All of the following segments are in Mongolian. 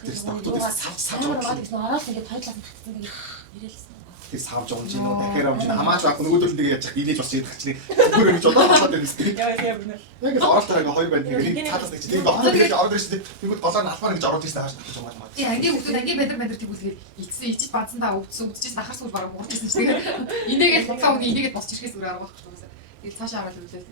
Тэр доктор савж байгаа гэсэн ороод ингээд хоёулаас нь татсан тэгээд ирээлсэн. Тэр савж байгаа юм чинь дахиад авч хамаач байхгүй нөгөөдөл нэг яаж дийлж бас идэх чинь зүгээр ингэж бодоод байна гэсэн. Яа бинэ. Яг л оролт байгаа хоёр байна. Нэг цаадаас нэг тийм доктор гэж ороод ирсэн. Тэгвэл голоор нь албаар ингэж ороод ирсэн хааш татчих байгаа юм. Тийм ангийн хүмүүс ангийн бандер тэгүүлгээд ичсэн ичиж бадсандаа өвдчихсэн дахар сүр бараг уурчихсан чинь тэгээд инээгээд хуцаа өгнө инээгээд босч ирэхээс зүгээр арга байхгүй юм. Тэгээд цаашаа аваад үлдээд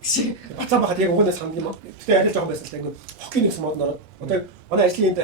гэж. Бацаа бахад яг уунаас ханд юм. Гэтэ арай жоохон байсан л та ингээд хоккейн гэсэн мод нөрөө. Одоо манай ажлын энд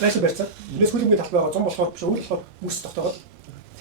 байсан барьцаа. Энэс хүлэмжийн талбай байгаа 100 болохоор биш өөр болохоор мөс тогтоогод.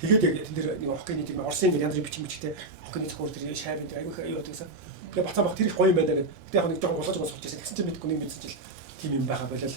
Тэгээд яг тэн дээр нэг хоккейний тийм Орсын янз бүрийн бичиг бичгтэй хоккейний цохор тэр шайбын дээр аюух аюу гэсэн. Тэгээд бацаа бах тэр их гоё юм байна гэдэг. Гэтэ яг нэг жоохон гулгаж сууж байсан. Тэгсэн чинь мэдгүй нэг мэдсэн чил тийм юм байгаа болол.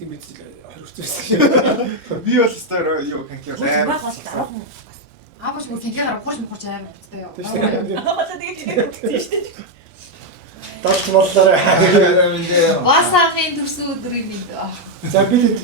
Тийм мэдсэн хоригдчихсэн. Би бол стаар юу хэнхээ аавч бүр тэнхээ гарах хурж мохорч аймаг биттэй яа. Аа тэгээд тийм шүү дээ. Дагч боллоо. Васахын төрсөн өдрийн минь. За би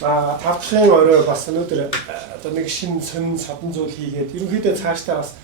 тавчхын орой бас өнөөдөр одоо нэг шин сонин садан зүйл хийгээд ерөнхийдөө цаашдаа бас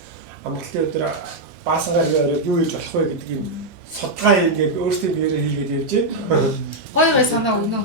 амралтын өдөр баасангаар орой юу хийж болох вэ гэдэг юм судалгаа ингээд өөрсдийн биеэрээ хийгээд явж байна. Гоё гой санаа өгнө.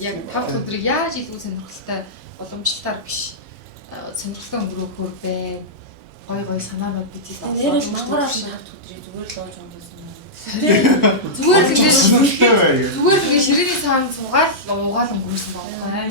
Яг 5 өдрийг яаж илүү сонирхолтой боломжтой биш. Сонирхолтой өнгөрөөхөр бэ. Гоё санаанууд бид нэрэл мангар авах өдрийг зүгээр л ууж өнгөрсөн. Зүгээр л ингэ ширээний цаанд суугаад уугаал өнгөрсөн байна.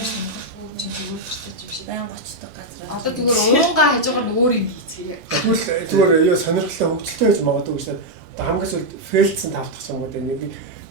Чи зүгээр ч биш. Баян гоцдог газар. Одоо зүгээр уунгаа хажиж байгаа нь өөр юм хийцгээе. Тэгвэл зүгээр юу сонирхолтой хөгжилтэй гэж магадгүй шүү дээ. Одоо хамгийн сүүлд фейлдсэн тавтах юм уу дээ нэг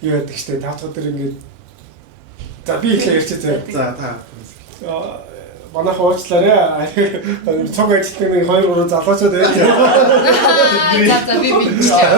юу яадаг шүү дээ. Тавтах өдөр ингээд за би ихлэ ярьчих зэ. За та. Манайх уучлаарай. Цог ажилтны нэг 2 3 залуучууд байна. За би мэдчихээ.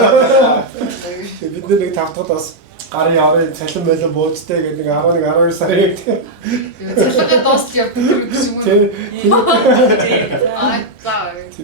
Бид нэг тавтахад бас гарын авын цалин байлан бууцтай гэдэг нэг 11 12 сарын юм. Цалингаа дуусч явдаг юм шиг юм.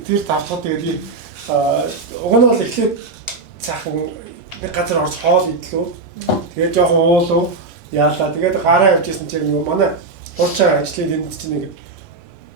Тэр тавтахад тэгээд уг нь бол эхлээд цаахан нэг газар орж хоол идлээ. Тэгээд жоохон уулуу яалаа. Тэгээд гараа явжсэн чинь нэг манай уучаар ажлын тэнд чинь нэг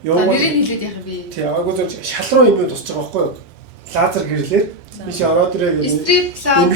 нэрийг хэлээд яах вэ? Тий, агуу зөв шал руу юм тусч байгаа байхгүй юу? Лазер гэрлээд биш ороод ирээ гэдэг. Стрип клаб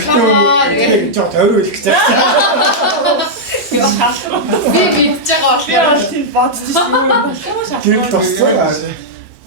тэгээд жоо тойроо хэлэх гэж байна. Яа шал руу. Би мэдж байгаа бол тийм бодчихсон юм байна. Тэр туссан.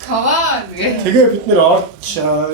Каваа гэ. Тэгээ бид нэр орж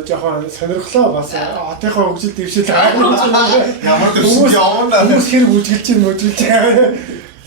жоохон сонирхлоо бас хотынхаа хөгжил дэвшил байгаа. Ямар төсөв явна. Хүмүүс хэрэг үжгэлж байгаа.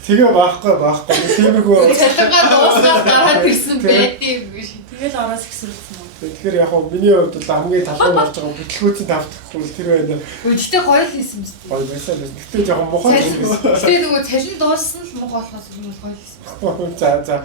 Тэгээ баахгүй. Тиймэрхүү цалингаа дуусгаад гараад ирсэн байдیں۔ Тэгэл ороос ихсүүлсэн юм. Тэгэхээр яг хөө миний хувьд бол хамгийн талбай болж байгаа бүтлгүүцэн тавтахгүй тэр байна. Гэхдээ гоё л хийсэн мэт. Гоё байсан. Гэхдээ жоохон муухай байсан. Тэгээ нөгөө цалин дууссан л муухай болохоос юм гоё хийсэн. За.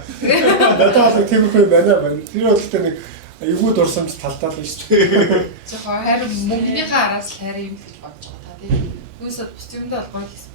Надад бол тиймэрхүү байна. Тэр бол гэхдээ нэг эвгүй дурсамж талдаа л шүү дээ. Жохоо харин мөнгөнийхөө араас л харин юм гэж бодож байгаа та тийм. Юусад бус юмдаа бол гоё хийсэн.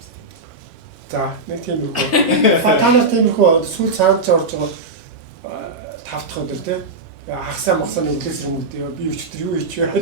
За, нэг тиймэрхүү. Фатанаар тиймэрхүү сүүл цаанд орж байгаа тавтах өдөр тий. Хагсаа махсаа нүглээс хүмүүдээ би өчтөр юу хийч вэ?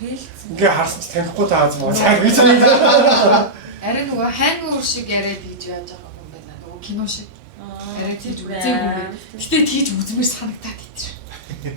Ингээ харсан ч танихгүй тааз маа. Цаг гэж байна. Арай нөгөө ханг өөр шиг яриад хийж яаж байгаа юм байна. Нөгөө кино шиг. Арай тийж үзээгүй. Гэтэ тийж үзмээр санагдаад ийтэр.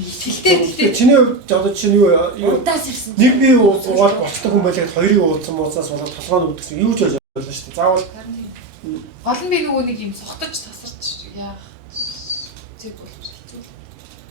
Тэгтээ чиний хувьд одоо чинь юу Удаас ирсэн. нэг би уугаад болцдог хүн байлаа хоёрыг ууцсан мууцаас болоод толгойн өвдсөн юу ч ойлгож байна шүү дээ. Заавал гол нь би нөгөө нэг юм сухтаж тасарч яах зүг болж хэцүү.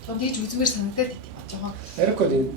Тэгээд тийж үзмээр санагдаад идэв ба жоохон. ярихгүй дээ.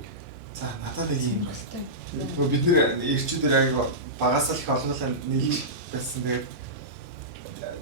За надад нэг юм байна. Бид нэр ирчүүдээр аяг багаас л их олонлоо нийлж байсан.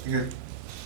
Тэгээд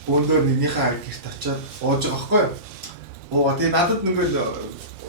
бөөндөө нэгнийхээ гэрт очиод ууж байгаа байхгүй юу? Тэгээ надад нөгөө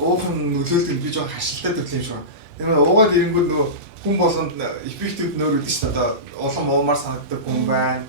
уухан нөлөөлтөнд би жоохон хашилтай төрөл юм шиг байна. Тэгээ уугаад ирэнгүүт нөгөө хүн болгонд эффектүүд нөр үүдэж шүү дээ. Одоо улам уумаар санагддаг хүн байна.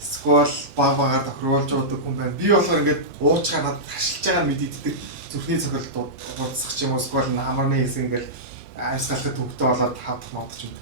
Эсвэл багаар тохируулж уудаг хүн байна. Би болохоор ингээд уучгаа надад хашилж байгаа мэдэгддэг зүрхний цохилт урдсах ч юм уу эсвэл хамарны хэсэг ингээд амьсгалахад төвхтэй болоод хавдах модч юм.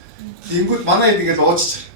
Тэнгүүд манай хэд ингээд ууччих.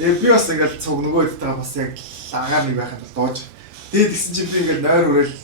Тэгээ би бас ингээд цуг нөгөө хэдтэйгээ бас яг агаар нэг байхад бол дууж. Тэгээд тэгсэн чинь би ингээд нойр өрөөл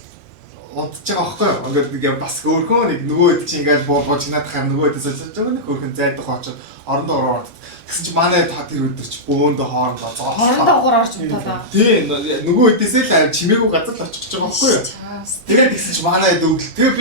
унтж байгаа байхгүй юу? Ингээд нэг бас өөрхөн нэг нөгөө хэд чинь ингээд буулгаж надахаар нөгөө хэдээс олж байгаа нэг өөрхөн зайдах очоод орондоо ороод тэгсэн чинь манай та тэр өдөр чи бөөндөө хоорондоо хоорондоо орж унтаалаа. Тий нөгөө хэдээсээ л чимээгүй газар л очих гэж байгаа байхгүй юу? Тэгээд тэгсэн чинь манай хэд өвдөл. Тэгээ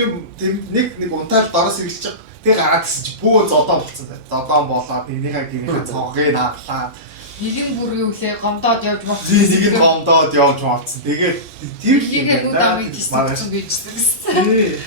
би нэг унтаал дороос ирэлж байгаа. Тэгээ гараад тэгсэн чинь бөө зодоо болцсон. Зодоо болоод нэгнийхээ гэрийнхээ цонхыг хааглаа. нэг нь бүр юу лээ гомдоод явж мовцсон. Тий нэг нь гомдоод явж мовцсон. Тэгээд тэр нэгээ нүд амыг тийсэн гэж хэлсэн. Тий.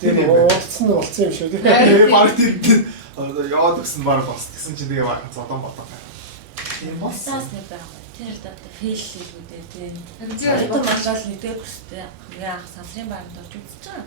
Тэр уулцсан болсон юм шүү дээ. Тэгээ баг тэр яваад гисэн баг бас гэсэн чинь тэгээ баг зодон бодоо. Улсаас нэг байх. Тэр л даа фейллүүдээ тий. Тэр одоо малгал нэгдээ хүстэй хамгийн анх сансрын байранд орж үзчихсэн.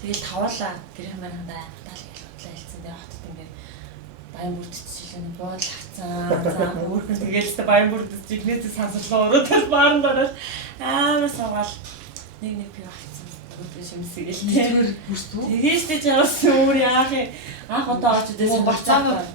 Тэгэл тавуулаа гэрхэн байрандаа даал ялгуулаа хэлсэн. Тэгээ хотод ингээд баян бүрдчихсэн буудал хацсан. Өөрхөн тэгээл та баян бүрдчих игнэт сансарлаа ороод тэр байранд ороод амар суугаал нэг пив хацсан. Өдөр шимсэг л тий. Тэгээш тэ чаас өөр яах юм. Анх удаа орж үзсэн бацаанууд.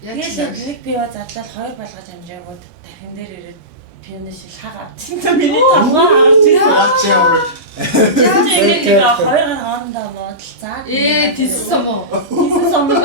Тэгэл нэг пив задлал хоёр болгож амжаагууд дахин дээр ирээд пивны шил хагаад тийм миний таваа харж ирсэн. Тэгээд хоёр хоорондоо муудалцаа. тийсэн юм уу? Тийсэн сум дээр.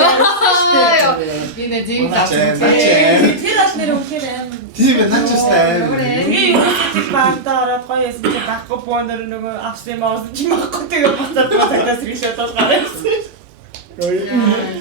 Би нэ тийм тэр бол нэр үнхээр аим. Тийм ээ начстай аим. Тэгээ юу гэдэг баанда ороод гоё яасан чи баггүй бөөнөр нөгөө авсан маус чи маггүй тэгээ буцаад цагаас ирэх шатал гараа.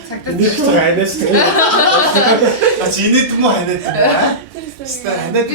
цагтаа Нэг ч хайнаас тэгээ. А чи инээд юм уу ханаад юм аа?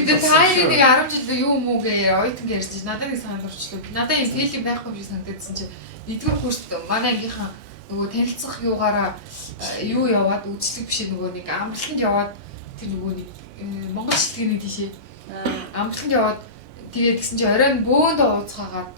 бид таяа нэг 10 жил юу юм уу гээ ойтон ярьж байна. Надад нэг санал орчлоо. Надад юм фейлинг байхгүй юм шиг санагдсан чи нэгдүгээр курст манай ангийнхаа нөгөө танилцах юугаараа юу яваад үйлчлэг биш нөгөө нэг амралтанд яваад тэр нөгөө нэг Монгол шилтгэний тийшээ амралтанд яваад тэгээд тэгсэн чи оройн бөөнд ууцгаагаад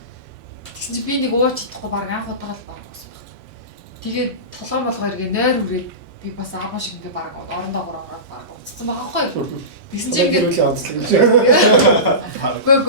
тэгсэн чи би нэг ууж чадахгүй баг анх удаа л баг болсон баг. Тэгээд толгой болгоо иргээ нойр үрээд би бас ааваа шиг ингээ баг орондоо гураагаад баг уцсан байгаа байхгүй. Тэгсэн чи ингээ Гүг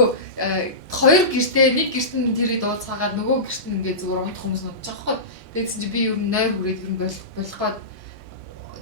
хоёр гэртээ нэг гэрт нь тэрийг дууцгаагаад нөгөө гэрт нь ингээ зүгээр унтах хүмүүс нутчих байхгүй. Тэгсэн чи би ер нь нойр хүрээд ер нь болох гээд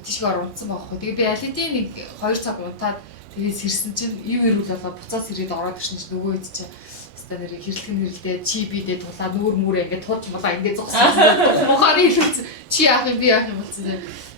тийшээ унтсан байхгүй. Тэгээ би алидийн нэг 2 цаг унтаад тэгээд сэрсэн чинь ив ирүүл болоо буцаас ирээд ороод ирсэн чинь нөгөө хэд чи ста нэр хэрэлхэн нэрэлдээ чи бидээ тулаа нүүр мүрээ ингээ тууч молоо ингээ зогссон. Моханы хэлсэн чи яах юм би яах юм болсон.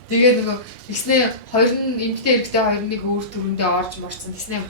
Тэгээ нөгөө тэгснээ хоёр нь эмгтэй эрэгтэй хоёр нэг өөр төрөндөө орж морцсон. Тэгснээ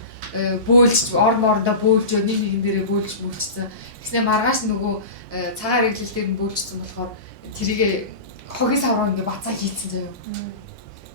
бөөлж ормоордоо бөөлж нэг нэгэн дээрээ бөөлж мөлчсөн. Тэгснээ маргааш нөгөө цагаан реглэл дээр нь бөөлжсөн болохоор тэрийг хогийн савраа ингээ бацаа хийцэн заяа.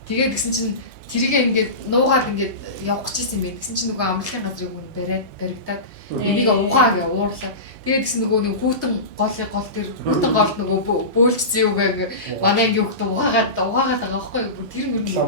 Тэгээд тэгсэн чинь тэрийг ингээд нуугаад ингээд явах гэжсэн юм бэ. Тэгсэн чинь нөгөө амралтын газрыг хүн баригдаад энийг угаа гэж уурлаа. Тэгээд тэгсэн нөгөө нэг хүүтэн гол дээр хүүтэн голд нөгөө бөөлжсэн юу гэ манай ангийн хүүхд угаагаад байгаа байхгүй юу. Тэр мөр нэг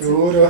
өөрөө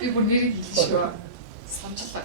би бүр нэрийг хэлсэн шүү. Санжлаа.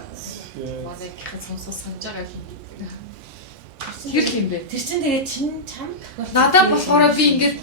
Манай гихэ сонсож санаж байгаа юм. Тэр юм бэ. Тэр чинь тэгээ чам надад болохоор би ингээд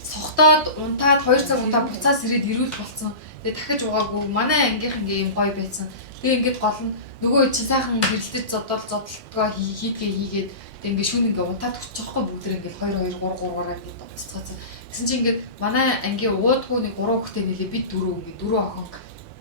сохтоод унтаад 2 цаг унтаад буцаас ирээд ирүүл болцсон. Тэгээ дахиж угаагүй манай ангийнх ингээ юм гоё байсан. Тэгээ ингээд гол нь нөгөө чинь сайхан гэрэлтэж зодолтгоо хийгээд тэгээ ингээ шүүн ингээ унтаад өччихгүй бүгд ингээ 2 2 3 3-аар ингээ дуццгаацсан. Тэгсэн чинь ингээд манай ангийн уудгүй нэг 3 хүүхдээ нэлээ бид 4 ингээ 4 охин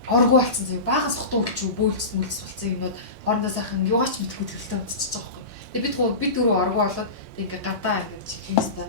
оргуу болсон зав. Бага сохтуу өвчүү бөөлс мүлс болсон юмнууд хоорондоо сайхан юугаач мэдхгүй тэрэлтэй унтчихж байгаа юм. Тэгээ бид 4 оргуу болоод ингээ гадаа ингээ чихэнстэй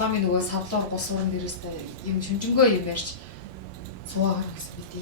тоглоомын нөгөө савлуур гусуурн дээрээстэй юм шүнжэнгөө юм ярьж суугаар гэсэн бид.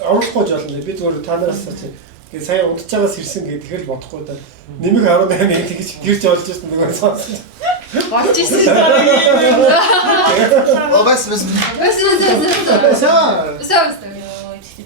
Оруулахгүй жаална. Би зүгээр та нараас тэгээ сая унтж байгаас ирсэн гэдэг тэгэхээр бодохгүй да. Нэмэг 18 тэгж гэрч олж ирсэн нөгөө сонсон. Болж ирсэн. Бас.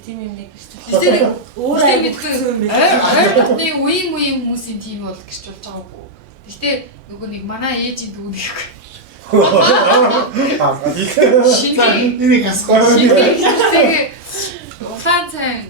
тийм юм нэг гэж. Тэр Өөр мэдгүй юм байна. Нэг үеийн хүмүүсийн тим бол гэрч болж байгаагүй. Гэхдээ нөгөө нэг манай ээжийн дүү нэг Энийг асуух. Тэгээ улаан цай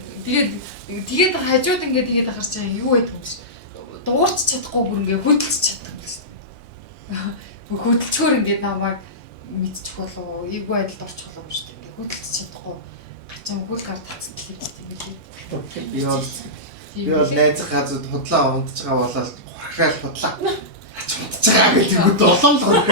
тэгээд хажууд ингээд тэгээд ахарч юу байдаг юм биш. Дуурч чадахгүй бүр ингээд хөдөлж чаддаг юм биш. Хөдөлчгөр ингээд намайг мэдчих болов уу? Эвгүй байдалд орчих болов уу шүү дээ. Ингээд хөдөлж чадахгүй гачаан хөл гар татсан гэх юм байна. Би бол найзах газар худлаа унтж байгаа болоод гурхаал худлаа. Чудж байгаа гэж үгүй олон л гоо.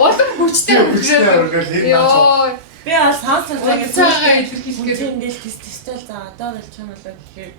Олон хүчтэй үргэлжлээ. Би аа саасаа цагаан илэрхийлгээд ингээл тесттэй заа одоо л чамлаа гэхээр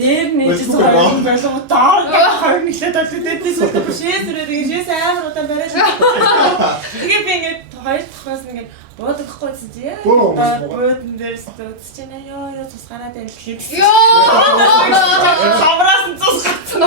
дээр нээж байгаа болоо доор хоёр нэглээд олоо дэдээс үлдээ бишээс үрээд шээс амар удаа барайж. Тэгээ би ингээд хоёр дахаас ингээд буудагхгүйсэн чи яа. Буудан дээрс төгсөж байна ёо цусгараад байл гэхэд. Ёо хамраас нь цус гацсан.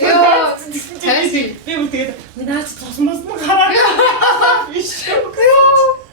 Ёо. Би бүр тэгээд Наач цусмас нь хараа. Биш үү?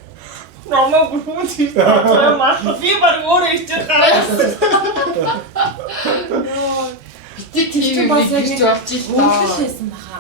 Намаа бүхэн тиймээ мах би баг өөрөө ичээр гараа. Бити тийм бас яг ч болж ил таа. Өнгөлөөсөн баха.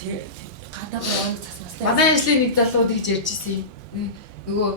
Тэгээ гадаа боог цасмастай. Манай ажлын нэг залуу тэгж ярьж ирсэн. Нөгөө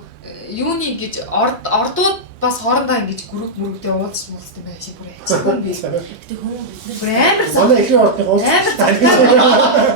юуны гэж ордууд бас хоорондоо ингэж групп мөрөгтэй уулзч муулсан байх шиг бүр ачаагүй би. Гэтэ хүмүүс бид Бүр амар манай ихний ордны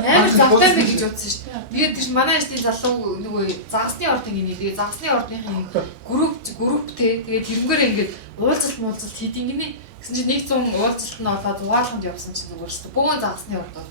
амар завтай би гэж утсан шүү дээ. Тэгээд тийш манай ажлын залуу нөгөө загасны ордын гинэ. Тэгээд загасны ордныхын групп те. Тэгээд тэрнгээр ингэж уулзалт хийдин гинэ. Гэсэн чинь нэг зам уулзалт нь олоод угаалганд явсан чинь зүгээр шүү дээ. Бүгэн загасны ордод.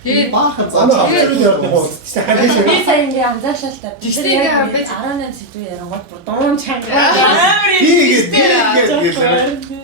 Тэгээд баахан заавал ордны уулзсан. би сая ингээ анзааршаалтай. Тэгсний ингээ 18 сэдвүү ярангууд бүр дуун чанга.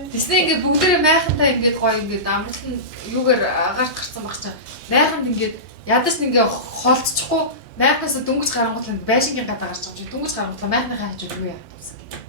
Тэсний ингээ бүгдээрээ майхантай ингээ гоё ингээ амарлан юугаар агаарт гарсан баг чаа. Майханд ингээ ядаж ингээ холцчихгүй майхнаас дөнгөж гарангуул байшингийн гадаа гарч байгаа юм чи дөнгөж гарангуул майхныхаа хажууд юу яах вэ гэдэг.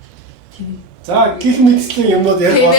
Тийм. За гих мэдслийн юмнууд ярих болно.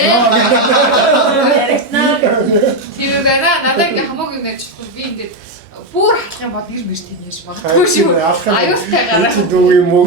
Тийм байна. Надад ингээ хамаагүй ингээ чихгүй би ингээ бүр халах юм бол нэр мэрт тийм ярьж магадгүй шүү. Аюултай гараа. Дүү юм уу?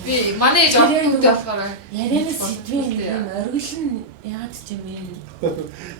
Би манай ээж ордонтой болохоор ярианы сэдвийн юм оргил нь яагаад ч юм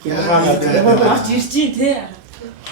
Яагаад орж ирж дээ те.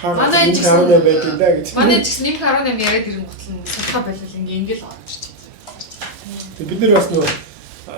Манай ээж хараа байт юм да гэж. манай ээж 1.18 яриад ирэн готлон сахаа байлал ингээ ингээл орж ирж байна. Бид нар бас нөгөө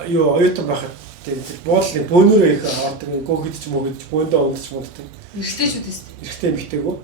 юу оюутан байхад тийм буудлын бөөнөрөө их ордог гөөгд ч мөгд ч бөөндөө ундч мууддаг. Эргэжтэйчүүд тест. Эрэгтэй эмэгтэйгөө.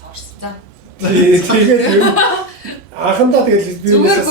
Цаарсан. За. Тэгээд анхандаа тэгэл би Зүгээр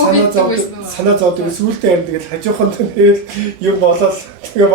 санаа зовдөг сүултээ харин тэгэл хажууханд тэгэл юм болоод тэгээ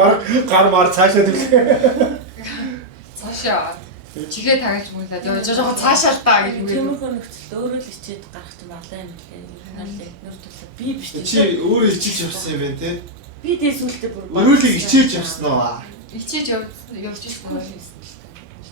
гар мар цаашаа төлөх. Цаашаа. Чигээ тагаж муулаад жоохон цаашаа л таа гэж үгээд. Тиймэрхүү нөхцөлд өөрөө л ичээд гарах юм байна юм лээ. Нэр төлөө би биш тийм. Чи өөрөө ичиж явсан юм байна те. Би дэсүүлдэ бүр. Өрөөлийг ичээж явсан уу? Ичээж явж ирсэн юм.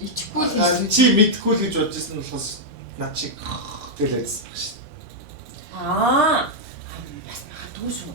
Ичихгүй л Аа, чи мэдхгүй л гэж бодож ирсэн болохоос над чиг гэлээдсэн баг шүү. Бас магадгүй шүү.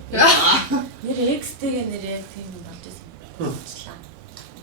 Нэр X-тэйгээ нэр яг тийм болж ирсэн.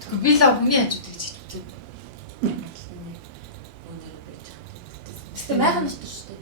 Тэгвэл би л хүний хажууд гэж хэлдэг. Гэтэ майхан шүү дээ.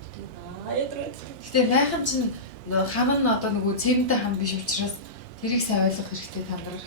Ядраа. Гэтэ майхан чинь хам нь одоо нөгөө цемэнтэй хам биш учраас тэрийг сайн ойлгох хэрэгтэй та нар.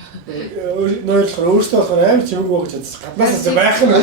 Нөөрлөхөр өөртөө болохоор амар чимэг байгаа гэж бодсон. Гаднаас байх юм.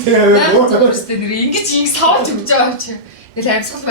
Тэгээд зүгээрстэй нэр ингэж савж өгч байгаа юм чи. Тэгэл амьсгал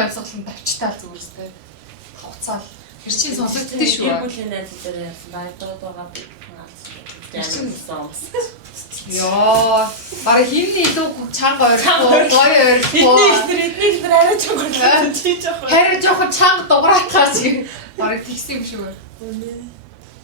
тавчтаал зүгээрстэй. Хуцаал. Тэр чинь сонсогддээ шүү. Бүлийн найз дээр яасан баярууд байгаа би хаалцсан. Йоо, бараг химний илүү чанга ойр. Эдний арай чанга чи жоохон. Харин жоохон чанга дуграатгаас бараг тэгсэн юм шүү.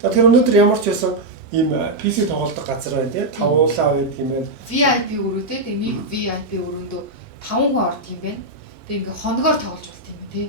За тэр өнөөдөр ямар ч байсан ийм PC тоглодог газар байна тий. Тавуулаа байдаг юм байна. VIP өрөө тий. Тэгээ нэг VIP өрөөндөө 5 хүн ордог юм байна. Тэгээ ингээ хоногоор тоглож болт юм тий.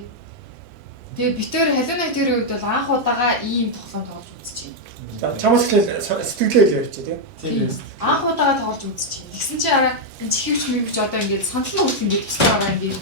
Тэгээ битээр халуунай тэрийн үед бол анх удаага ийм тоглоом тоглож үзчихээн. За чамаас ихлээр сэтгэлээ ярьж тий. Тийм. Анх удаага тоглож үзчихээн. Тэгсэн чи араа энэ чихвч мөвч одоо ингээ санал нь ингээд тусдаараа ингээ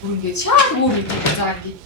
бүр ингээ шаар өөр юм заа ингээ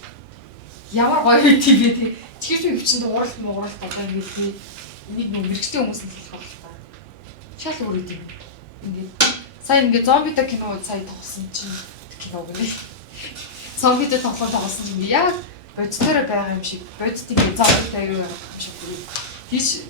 ямар гоё юм тий. Чихвч мөвчөнд ууралт одоо ингээ тий. Энийг нэг мэрэгчтэй хүмүүс нь хэлэх байх та. Шал өөр юм. Ингээ сайн ингээ зомбитой кино сая тоглосон чинь кино гэнэ. Зомбитой тоглосон чинь яг бодитоор байгаа юм шиг бодит ингээ зомбитой аюу явах юм шиг бүр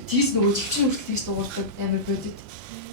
тийс нөгөө чихвчний хүртэл тийс дуурдаг амар бодит.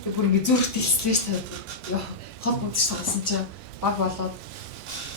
Тэг бүр ингээ зүрх тэлслээ ш та. Хот модч тоглосон чинь баг болоод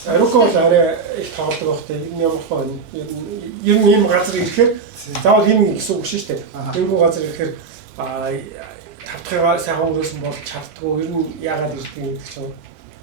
Аруко бол арай их тоглодог байхтай. Ямар хоо ер нь ийм газар ирэхээр заавал ийм гэсэн үг шүү дээ. Тэрхүү газар ирэхээр тавтахыгаа сайхан өрөөсөн бол чаддгүй. Ер нь яагаад ирдэг юм гэж байна.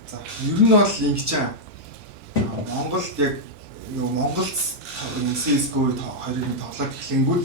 За, ер нь бол ингэж аа. Монголд яг нөгөө Монголд CS:GO 2-ын тоглоод эхлэнгүүт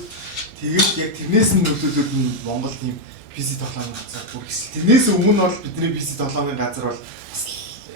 тэгээд яг тэрнээс нь нөлөөлөд нь Монголд ийм PC тоглоомын газар бүр хэсэл. Тэрнээс өмнө бол бидний PC тоглоомын газар бол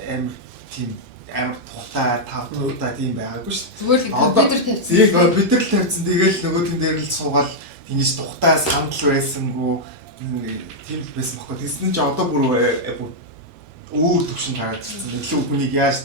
амар тийм амар тухтай тавтай тийм байгаагүй шүү. зүгээр л компьютер тавьсан. Яг компьютер л тавьсан. Тэгээл нөгөөдгөн дээр л суугаад ингэж тухтай сандал байсангүй тийм л байсан баггүй. Тэсний ч одоо бүр өөр төвшин гараад ирсэн. Илүү хүнийг яаж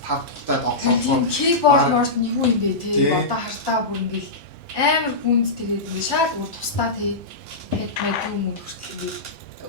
тав тухтай тоглоомсоо keyboard морд нь юу юм бэ тий. Одоо хартаа бүр ингээл амар хүнд тэгээд ингээ шал бүр тусдаа тий. Хэд мэдүү юм хүртэл ингээ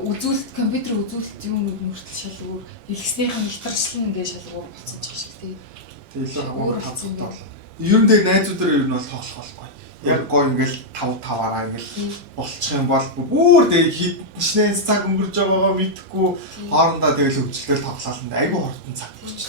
үзүүлэлт компьютер үзүүлэлт юмнууд мөртөл шал өөр дэлгэснийхэн хятарчлан ингээд шал өөр болцсон ч шиг тий. Тэгээ илүү хавар тавтай болно. Ер нь дээр найзуудаар ер нь бол тоглох болохгүй. Яг гоо ингээл 5-5-аараа ингээл болчих юм бол бүр тэгээ хитнэс цаг өнгөрж байгаагаа мэдхгүй хоорондоо тэгэл өвчлөлтөөр тоглоолно. Айгу хортон цаг өгч.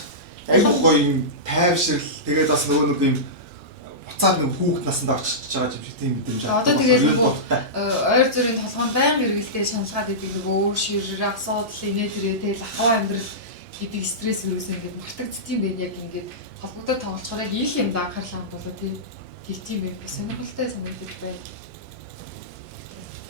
Айгу гоё юм тайвшрал тэгээд бас нөгөө нэг юм буцаад нэг хүүхд насанд очиж байгаа юм шиг тийм мэдрэмж авдаг. Одоо тэгээд нөгөө ойр зүрийн толгойн байнга эргэлдээ шаналгаад идэг нөгөө өөр ширээ асуудал инээ тэрээ тэгэл ахуй амьдрал гэдэг стресс вирус ингээд мартагддсан байх яг ингээд холбогдоод тоглолцохоор яг ил юм да анхаарлаа хандуулаа тийм тийм байх сонирхолтой санагддаг бай.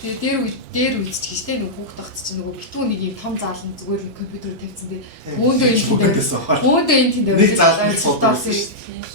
Тэгээ дээр үзчих гэж тийм нөгөө хүүхд тагц чинь нөгөө битүү нэг юм том заалан зүгээр нэг компьютер тавьсан тийм өөндөө энэ тийм нэг заалан суудаг.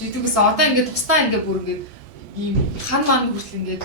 Тэгээс одоо ингээд тусдаа ингээд бүр ингээд ийм хан маань хүртэл ингээд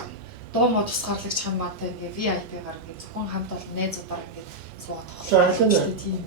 дуу мод тусгаарлагч хан маатай ингээд VIP-гаар ингээд зөвхөн хамт олон найзуудаар ингээд суугаад тоглох. Тийм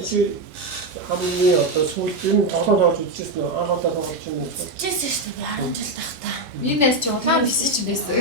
чи хамгийн одоо сүүл энэ тоглоом тоглож үзчихсэн нөө анхудаа тоглож юм уу? Үзчихсэн шүү дээ 10 жил тахта. Энэ найз чи улаан бисээ ч байсан.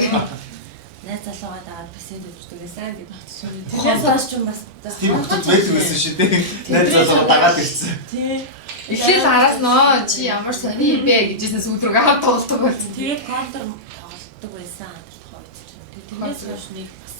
Найз залуугаад аваад бисээд үздэг сайн гэдэг батчсан. Тэрээс хойш ч юм бас тийм хүмүүс байдаг байсан шүү дээ. Найз залуугаа дагаад ирсэн. Тий. Эхлээл араас нөө чи ямар сони юм бэ гэжсэн сүүл рүү хамт тоглолдог байсан. Тэгээд контр тоглолдог байсан тухай үзчихсэн. Тэрээс хойш нэг бас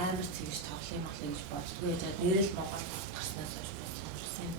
амар тэгж тоглох юм ахлаа гэж боддгоо яа нэрэл Монгол гарснаас хойш сонирхсан юм.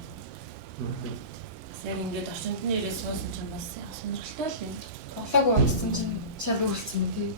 Яг ингээд орчинд нь ирээс суусан ч бас сонирхолтой л юм. Тоглоагүй удсан чинь шал өөрлөсөн үү тий.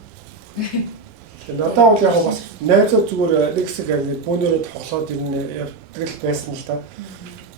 Тэгээд надад бол яг бас найзууд зүгээр нэг хэсэг ингээд бүүнээрээ тоглоод ирнэ явдаг л байсан л та.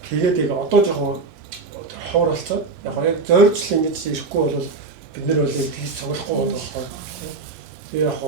Тэгээд яг одоо жоохон хоор болцоод яг зөөржл ингэж ирэхгүй бол бид нар бол тэгж цогцохгүй болдог байхгүй. Тэгээ яг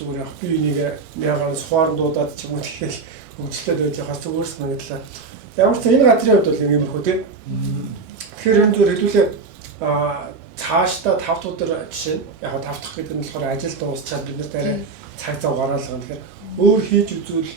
зүгээр яг би энийг мягаан сугаар дуудаад ч юм уу тэгэл хөгжлөд байж хаа зүгээрс мэдлээ. Ямар ч энэ газрын хувьд бол ингэ мөхөө тий. Тэгэхээр энэ зүгээр хэлүүлээ цаашдаа 5 дахь өдөр жишээ яг 5 дахь гэдэг нь болохоор ажил дуусчаад бид нарт арай цаг зав гаргаалгана. Тэгэхээр өөр хийж үзвэл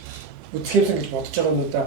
үзэх юмсан гэж бодож байгаа юмудаа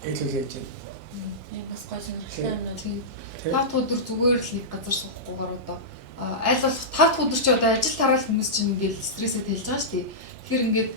хэлүүлээ гэж байна. Бас гоё сонирхолтой юм. 5 дахь өдөр зүгээр л нэг газар суухгүйгээр одоо аль болох 5 дахь өдөр чи одоо ажил тараал хүмүүс чинь ингээд стрессэд хэлж байгаа шүү дээ. Тэгэхээр ингээд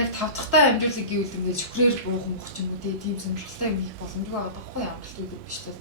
яг 5 дахьтай амьдралыг гэвэл ингээд шүхрээр буухан бох ч юм уу тийм сонирхолтой юм хийх боломжгүй байгаа байхгүй амралт үйл биш тул.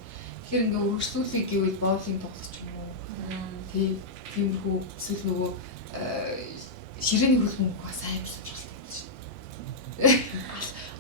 Тэгэхээр ингээд өргөжлүүлэх гэвэл боолын тоглох юм уу. Тиймэрхүү эсвэл нөгөө ширээний хөлбөмбөг бас сайн сонирхолтой юм шиг.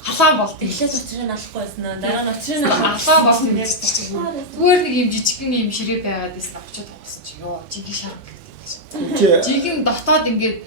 Халаан болт. Эхлээд учрыг алахгүй байсан нөө. Дараа нь учрыг халаан болт юм чинь. Зүгээр нэг юм жижигхэн юм ширээ байгаад байсан авчаад тогсон чи ёо жинхэнэ шар гэдэг. Жинхэнэ дотоод ингээд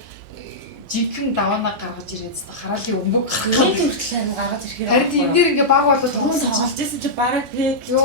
жинхэнэ даваанаа гаргаж ирээд хараалын өмбөг гаргах хүртэл гаргаж ирэхээр харин тийм дээр ингээд баг болоод тоглож байсан чи бараг пек гэдэг.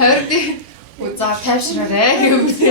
Харин за тайвшраарэ гэвэл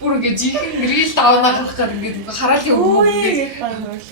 бүр ингээд жинхэнэ грил даваанаа гаргах гэдэг ингээд хараалын өмбөг ингээд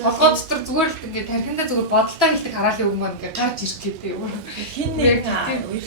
болгоо дотор зүгээр л ингээд тархиндаа зүгээр бодолтой хэлдэг хараалын өмбөг ингээд гарч ирэх гэдэг юм. Хин нэг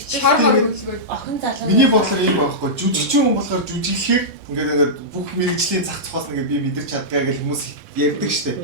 шар мар хөлгөө охин залуу. Миний бодлоор ийм байхгүй. Жүжигчин хүн болохоор жүжиглэхээр ингээд бүх мэрэгжлийн зах зохиос нэг би мэдэрч чадгаа гэж хүмүүс ярьдаг штеп.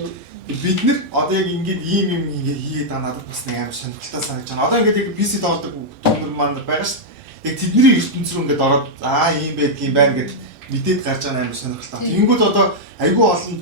Бид нар одоо яг ингээд ийм юм ингээд хийгээд байгаа надад бас нэг амар сонирхолтой санагдаж байна. Одоо ингээд яг PC доодог хүмүүс маань байгаа штеп. Яг тэдний ертөнц рүү ингээд ороод ийм байдаг юм байна гэд мэдээд гарч байгаа амар сонирхолтой. Тэнгүүд одоо айгүй олон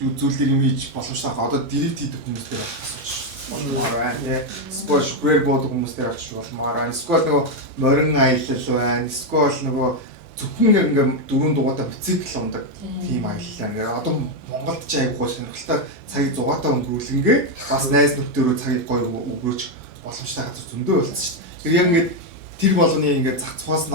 зүйлээр юм хийж боломжтой. Одоо delete хийдэг хүмүүстэй болчихсон. Болмоор байна. Скваш гэр бод хүмүүстэй очиж болмоор байна. Сквал нөгөө морин аялал байна. Сквал нөгөө зөвхөн яг ингээм дөрөв дугаатай бицикл ундаг тийм аялал. Ингээ одоо Монголд ч айгүй сонирхолтой цагийг 100-аатай өнгөрүүлэнгээ бас найз нөхдөөрөө цагийг гоё өнгөрөөж боломжтой газар зөндөө болсон шүү дээ. Тэр яг ингээд тэр болгоны ингээд зах цухаас нь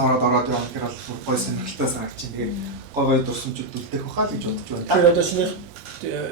ороод явах гэхээр бол гоё сонирхолтой санагдаж байна. Тэгээд гоё дурсамжууд үлдээх баха л гэж бодож байна. Тэгэхээр одоо шинэ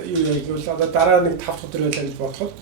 юу яг гэвэл одоо дараа нэг 5 дахь өдөр байлаа гэж бодоход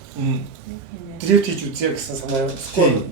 дрифт хийж үзье гэсэн санаа явуулсан.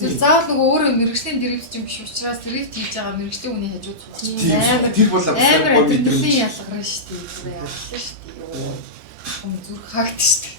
Тэр заавал нөгөө өөрөө мэрэгжлийн дрифт юм биш учраас дрифт хийж байгаа мэрэгжлийн хүний хажууд суух. Тэр бол амар адреналин ялгарна шүү дээ. Ялгалаа шүү дээ. Хүмүүс зүрх хаагд шүү дээ.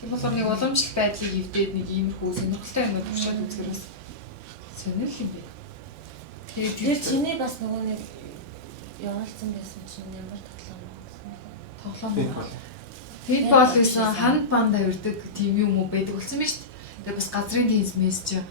Тийм болохоор нэг уламжлалт байдлыг эвдээд нэг иймэрхүү сонирхолтой юм туршаад үзгээрээс сонирхол юм бэ. Тэр чиний бас нөгөө нэг явуулсан байсан чинь ямар тоглоом байна. Фитбол гэсэн ханд банда өрдөг тийм юм уу байдаг болсон биз дээ. Тэгээ бас газрын теннисмэс чи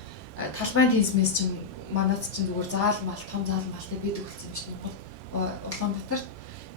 талбайн теннисмэс чи манайд чинь зүгээр заал мал том заал малтай байдаг болсон юм шиг Улаанбаатар.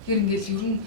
Тэгэхээр ингээл ер нь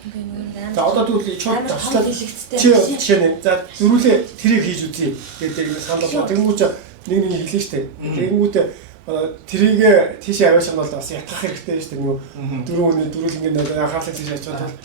За одоо тэгвэл чууд авчлаа чи жишээ нь за дөрүүлээ тэрийг хийж үзье гэдэг нэг санал болоо. Тэнгүүч нэг хэлээ штэ. Тэнгүүт тэрийг тийшээ аваашаа бол бас ятгах хэрэгтэй штэ. Нөгөө дөрүүл ингээд анхаарлаа тийш ачаад бол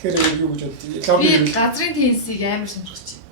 тэгэхээр юу гэж бодчих. би газрын тенсийг амар сонирхож байна.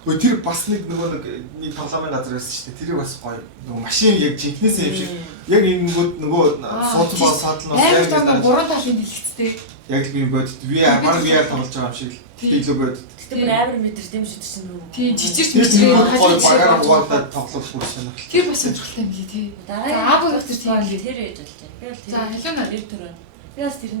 Хөөе тэр бас нэг тоглоомын газар байсан шүү дээ. Тэр бас гоё. Нөгөө машин яг жинкнээсээ юм шиг. Яг нөгөө суудсан бол садлан амар том 3 талын дэлгэцтэй. Яг л би бодит VR тоглож байгаа юм шиг л. Илүү бодит. тэр амар метр дэм шиг чинь үү. Тий жижиг Тэр жижиг гоё багаар угаадаад тоглох бүр сонирхолтой. Тэр бас сонирхолтой юм лий тий. Дараагийн аав тэр тийм тэр ээж болж байна. Би бол За хэлэнэ. тэр төрөө. Би бас тэрэн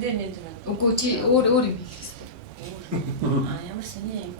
дээр нэр төрөө. Үгүй чи өөр юм хэлээ. Ямар сони юм.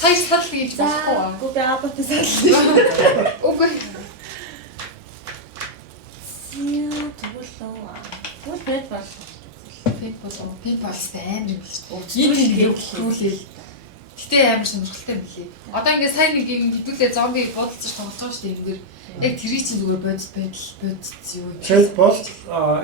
Сая садл гэж болохгүй. Үгүй би аавтай садл. Үгүй. Яа тэгвэл бол бэд бол. Пейнт болстой амар юм биш. Ийм юм хөрүүлээ. Гэтэ амар сонирхолтой юм лээ. Одоо ингээд сайн нэг юм хэдүүлээ зомби бодолцож тоглож байгаа шүү дээ энэ дэр. Яг тэрий чинь зүгээр бодис байдал бодис юу. Чэт бол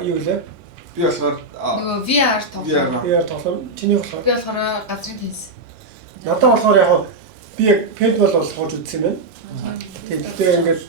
юу лээ? Би болохоор нөгөө VR тоглоом. VR тоглоом чиний болохоор Би болохоор газрын тенс. надад болохоор яг би яг пейнтбол бол хууж үзсэн юм байна. Тэгтээ ингээд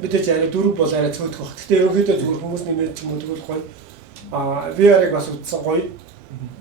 мэдээж арай дөрөв бол арай цөөхөх баг. Гэтэ ерөнхийдөө зүгээр хүмүүс нэмээд ч юм уу тэгвэл гоё. VR-ыг бас үзсэн гоё.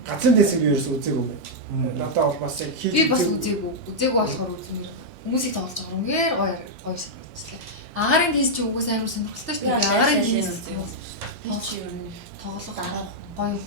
Газрын тенсийг би ерөөс үзээгүй юм. Надад бол бас яг хийж Би бас үзээгүй. Үзээгүй болохоор үзмээр хүмүүсийг тоглож байгаа юм гээр гоё санагдчихлаа. Агарын тенс чи угсаа амар сонирхолтой шүү дээ. Агарын тенс Би чи юу нэ тоглох гоё.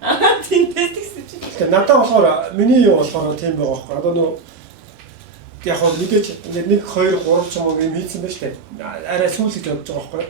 тэнтэс гэсэн чи. Тэгээ надад болохоор миний юу болохоор тийм байгаа байхгүй. Одоо нөө яг хөө мэдээж ингээд 1 2 3 ч юм уу юм хийсэн байж тээ. Арай сүүлж явж байгаа байхгүй.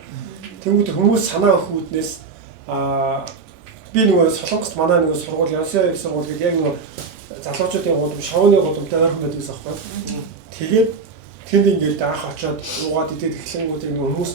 Тэнгүүд хүмүүс санаа өгөх үүднээс би нөгөө Солонгост манай нөгөө сургууль Янсын сургууль гэдэг яг нөгөө залуучуудын гудам шавны гудамтай ойрхон байдаг гэсэн байхгүй. Тэгээд тэнд ингээд анх очиод уугаад идээд эхлэнгүүт нөгөө хүмүүс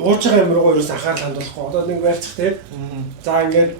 ууж байгаа юм руу ерөөс анхаарал хандуулахгүй. Одоо нэг байрчих тээ. За ингээд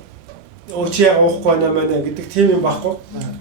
чи яг уухгүй байна маа гэдэг тийм юм байхгүй.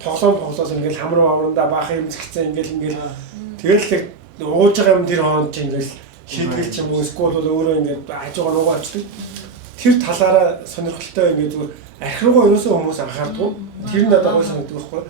Тоглоом ингээл хамруу аврандаа баах юм зэгцэн ингээл тэгэл ууж байгаа юм тэр хонд чи ингээл шийдгэл ч юм уу эсвэл бол өөрөө ингээд хажуугаар нуугаа очдөг. Тэр талаараа сонирхолтой ингээд зүгээр архируугаа ерөөсөө хүмүүс анхаардаг. Тэр нь надад гоё санагддаг байхгүй.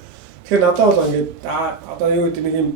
Тэгэхээр надад бол ингээд одоо юу гэдэг нэг юм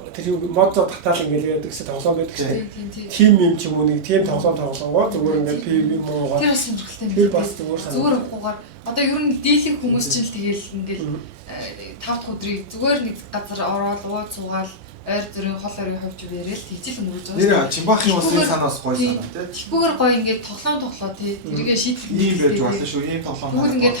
тэр мод татаал ингээд яадаг гэсэн тоглоом байдаг шээ. Тим юм ч юм уу нэг тийм тоглоом тоглонгоо зүгээр ингээд пим юм уугаа. Тэр бас сонирхолтой юм. Тэр бас зүгээр санагдав. Зүгээр ухуугаар одоо ер нь дийлэх хүмүүс ч л тэгэл ингээл 5 дахь өдрийг зүгээр нэг газар ороод ууц суугаал ойр зүрийн хол орын ховж яриад тэгжил өнгөрөөж байгаа. нэр Чимбахын бас энэ санаас гоё санаа тий. Тэгбүүгээр гоё ингээд тоглоо тий. Тэргээ шийдэх Ийм байж болно шүү. Ийм тоглоом. Тэгвэл ингээд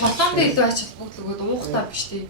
тоглоом дээр илүү ач холбогдлогод уухтаа биш тий.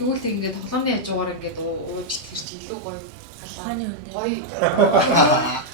Тэгвэл тэг ингээд тоглоомны хажуугаар ингээд ууж итгэж илүү гоё. Хааны үндэ. Гоё.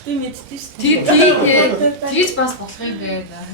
Би мэддээ шүү дээ. Тэгж бас болох юм байна.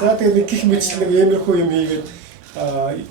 За тэгээд нэг гих мэтлэг нэг иймэрхүү юм хийгээд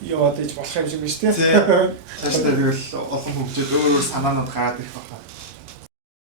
яваад иж болох юм шиг биш тий. Цаашдаа тэгэл олон хөгжөөд өөр өөр санаанууд гараад ирэх байна.